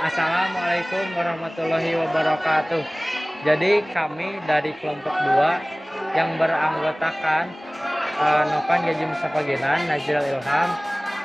Assalamualaikum warahmatullahi wabarakatuh. Jadi kami dari kelompok 2 yang beranggotakan Novan Gajim Sapaginan, Najril Ilham,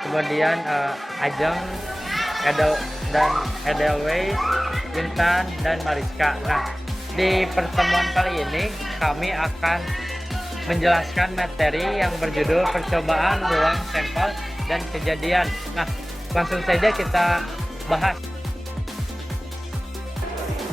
kemudian Ajeng, Edelweiss, Intan, dan Mariska. Nah, di pertemuan kali ini kami akan menjelaskan materi yang berjudul percobaan ruang sampel dan kejadian. Nah, langsung saja kita bahas.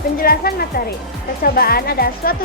Penjelasan materi. Percobaan adalah suatu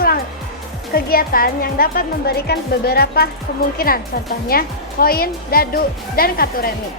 kegiatan yang dapat memberikan beberapa kemungkinan, contohnya koin, dadu, dan kartu remi.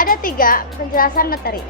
Ada 3 penjelasan materi.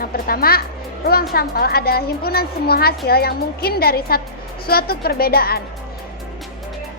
Yang pertama, ruang sampel adalah himpunan semua hasil yang mungkin dari suatu perbedaan.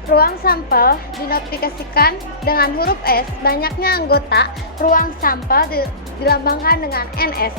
Ruang sampel dinotifikasikan dengan huruf S. Banyaknya anggota ruang sampel dilambangkan dengan NS.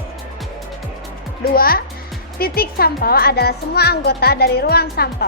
2. Titik sampel adalah semua anggota dari ruang sampel.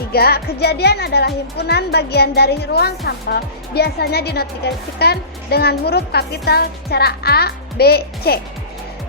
3. Kejadian adalah himpunan bagian dari ruang sampel, biasanya dinotifikasikan dengan huruf kapital secara A, B, C,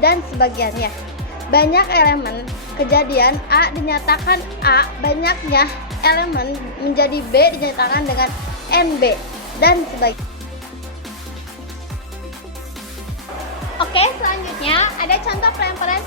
dan sebagiannya. Banyak elemen kejadian A dinyatakan A, banyaknya elemen menjadi B dinyatakan dengan NB, dan sebagainya. Oke, selanjutnya ada contoh pelemparan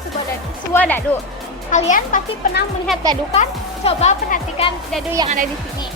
sebuah dadu. Kalian pasti pernah melihat dadu kan? Coba perhatikan dadu yang ada di sini.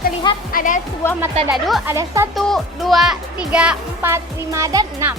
Terlihat ada sebuah mata dadu, ada 1, 2, 3, 4, 5, dan 6.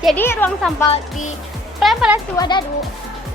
Jadi ruang sampel di pelemparan sebuah dadu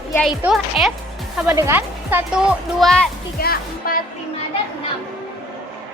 yaitu S sama dengan 1, 2, 3, 4, 5, dan 6.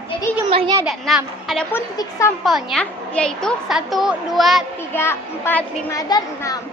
Jadi jumlahnya ada 6. Adapun titik sampelnya yaitu 1, 2, 3, 4, 5, dan 6.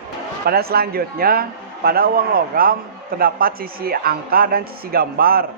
Pada selanjutnya, pada uang logam terdapat sisi angka dan sisi gambar,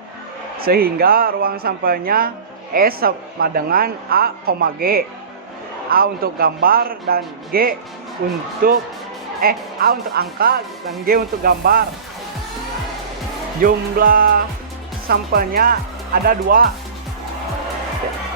sehingga ruang sampelnya S sama dengan A, G. A untuk gambar dan G untuk A untuk angka dan G untuk gambar. Jumlah sampelnya ada 2,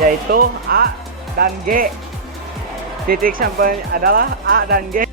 yaitu A dan G. Titik sampelnya adalah A dan G.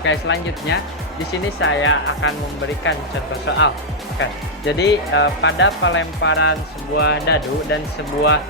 Oke, selanjutnya di sini saya akan memberikan contoh soal. Oke, jadi pada pelemparan sebuah dadu dan sebuah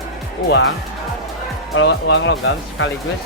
uang logam sekaligus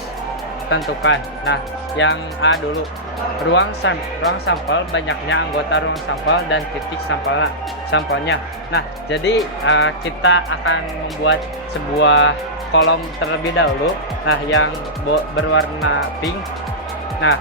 tentukan. Nah, yang A dulu, ruang sampel, banyaknya anggota ruang sampel dan titik sampelnya. Nah, jadi kita akan membuat sebuah kolom terlebih dahulu. Nah, yang berwarna pink. Nah,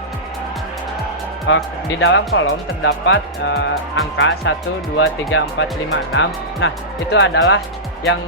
di dalam kolom terdapat angka 1, 2, 3, 4, 5, 6. Nah, itu adalah yang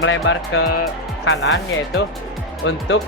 melebar ke kanan, yaitu untuk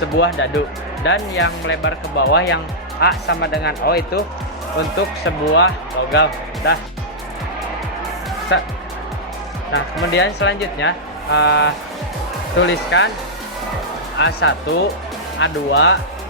sebuah dadu, dan yang melebar ke bawah yang A sama dengan O itu untuk sebuah logam. Nah, kemudian selanjutnya tuliskan A1, A2,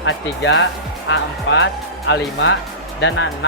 A3, A4, A5, dan A6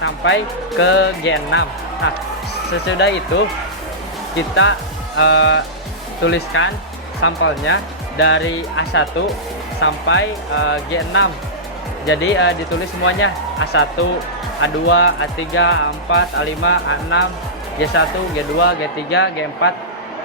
sampai ke G6. Nah, sesudah itu kita tuliskan sampelnya dari A1 sampai G6. Jadi ditulis semuanya A1, A2, A3, A4, A5, A6, G1, G2, G3, G4,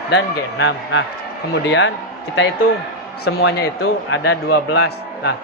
dan G6. Nah, kemudian kita itu semuanya itu ada 12. Nah,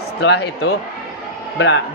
setelah itu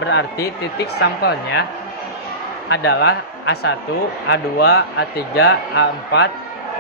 berarti titik sampelnya adalah A1, A2, A3, A4,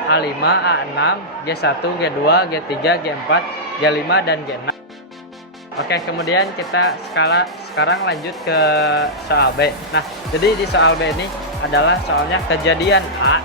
A5, A6, G1, G2, G3, G4, G5, dan G6. Oke, kemudian kita sekarang lanjut ke soal B. Nah, jadi di soal B ini adalah soalnya kejadian A,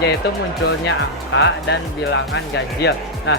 yaitu munculnya angka dan bilangan ganjil. Nah,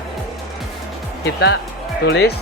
kita tulis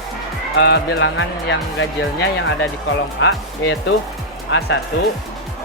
bilangan yang ganjilnya yang ada di kolom A, yaitu A1,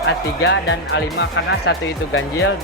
A3, dan A5, karena 1 itu ganjil,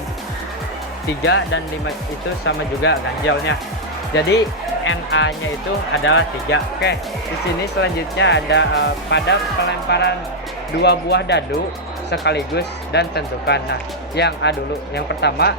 3 dan 5 itu sama juga ganjilnya. Jadi NA-nya itu adalah 3. Oke, di sini selanjutnya ada pada pelemparan 2 buah dadu sekaligus dan tentukan. Nah, yang A dulu. Yang pertama,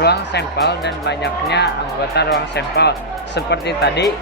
ruang sampel dan banyaknya anggota ruang sampel. Seperti tadi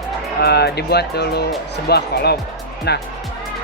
dibuat dulu sebuah kolom. Nah,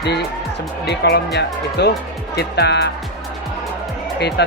di kolomnya itu kita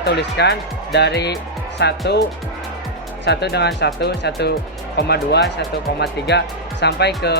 tuliskan dari 1 dengan 1, 1,2, 1,3 sampai ke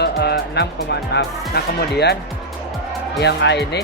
6,6. Nah, kemudian yang A ini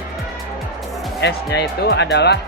S-nya itu adalah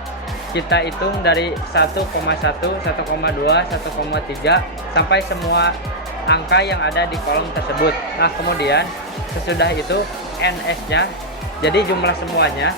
kita hitung dari 1,1, 1,2, 1,3 sampai semua angka yang ada di kolom tersebut. Nah, kemudian sesudah itu NS-nya, jadi jumlah semuanya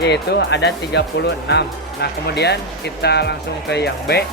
yaitu ada 36. Nah, kemudian kita langsung ke yang B,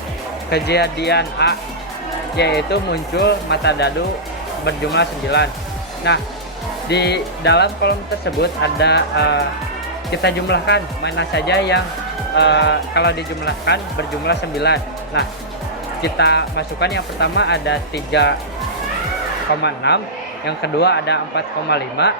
kejadian A, yaitu muncul mata dadu berjumlah 9. Nah, di dalam kolom tersebut ada kita jumlahkan mana saja yang kalau dijumlahkan berjumlah 9. Nah, kita masukkan yang pertama ada 3,6, yang kedua ada 4,5,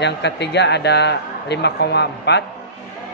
yang ketiga ada 5,4,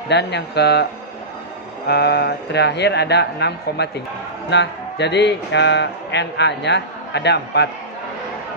dan yang terakhir ada 6,3. Nah, jadi NA-nya ada 4.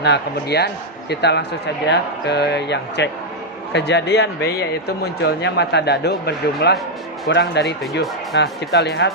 Nah, kemudian kita langsung saja ke yang C. Kejadian B yaitu munculnya mata dadu berjumlah kurang dari 7. Nah, kita lihat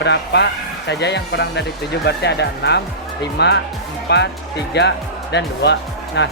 berapa saja yang kurang dari 7, berarti ada 6, 5, 4, 3, dan 2. Nah,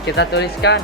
kita tuliskan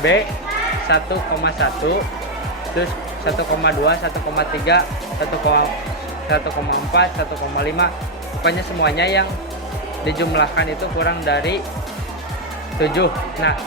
B 1,1, terus 1,2, 1,3, 1,4, 1,5, pokoknya semuanya yang dijumlahkan itu kurang dari 7. Nah,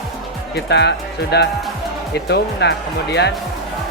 kita sudah hitung. Nah, kemudian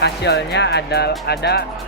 hasilnya ada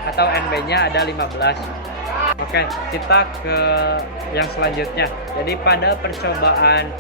atau NB-nya ada 15. Oke, kita ke yang selanjutnya. Jadi pada percobaan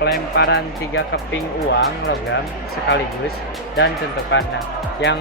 pelemparan 3 keping uang logam sekaligus dan tentukan. Nah, yang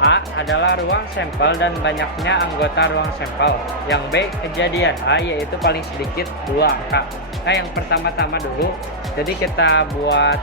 A adalah ruang sampel dan banyaknya anggota ruang sampel. Yang B kejadian A yaitu paling sedikit 2 angka. Nah, yang pertama-tama dulu, jadi kita buat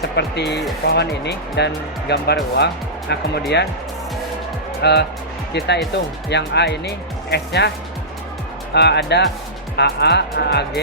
seperti pohon ini dan gambar uang. Nah, kemudian kita hitung yang A ini S-nya ada AA, AAG,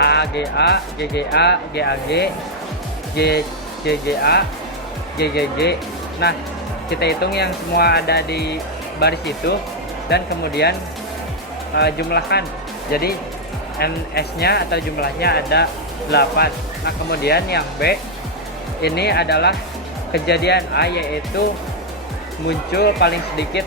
AAGA, GGA, GAG, GGA, GGG. Nah, kita hitung yang semua ada di baris itu dan kemudian jumlahkan. Jadi NS-nya atau jumlahnya ada 8. Nah, kemudian yang B ini adalah kejadian A yaitu muncul paling sedikit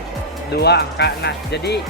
2 angka. Nah, jadi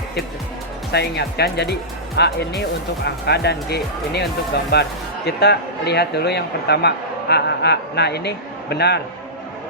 saya ingatkan, jadi A ini untuk angka dan G ini untuk gambar. Kita lihat dulu yang pertama AAA. Nah, ini benar.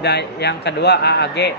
Nah, yang kedua AAG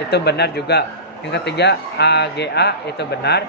itu benar juga. Yang ketiga AGA itu benar.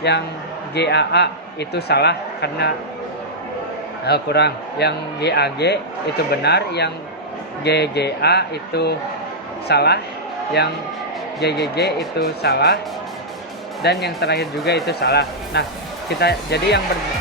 Yang GAA itu salah karena kurang. Yang GAG itu benar. Yang GGA itu salah. Yang GGG itu salah. Dan yang terakhir juga itu salah. Nah, kita jadi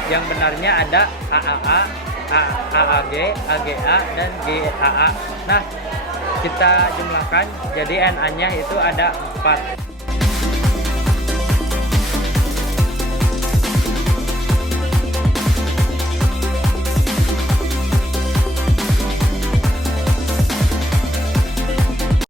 yang benarnya ada AAA, AAG, AGA, dan GAA. Nah, kita jumlahkan jadi NA-nya itu ada 4.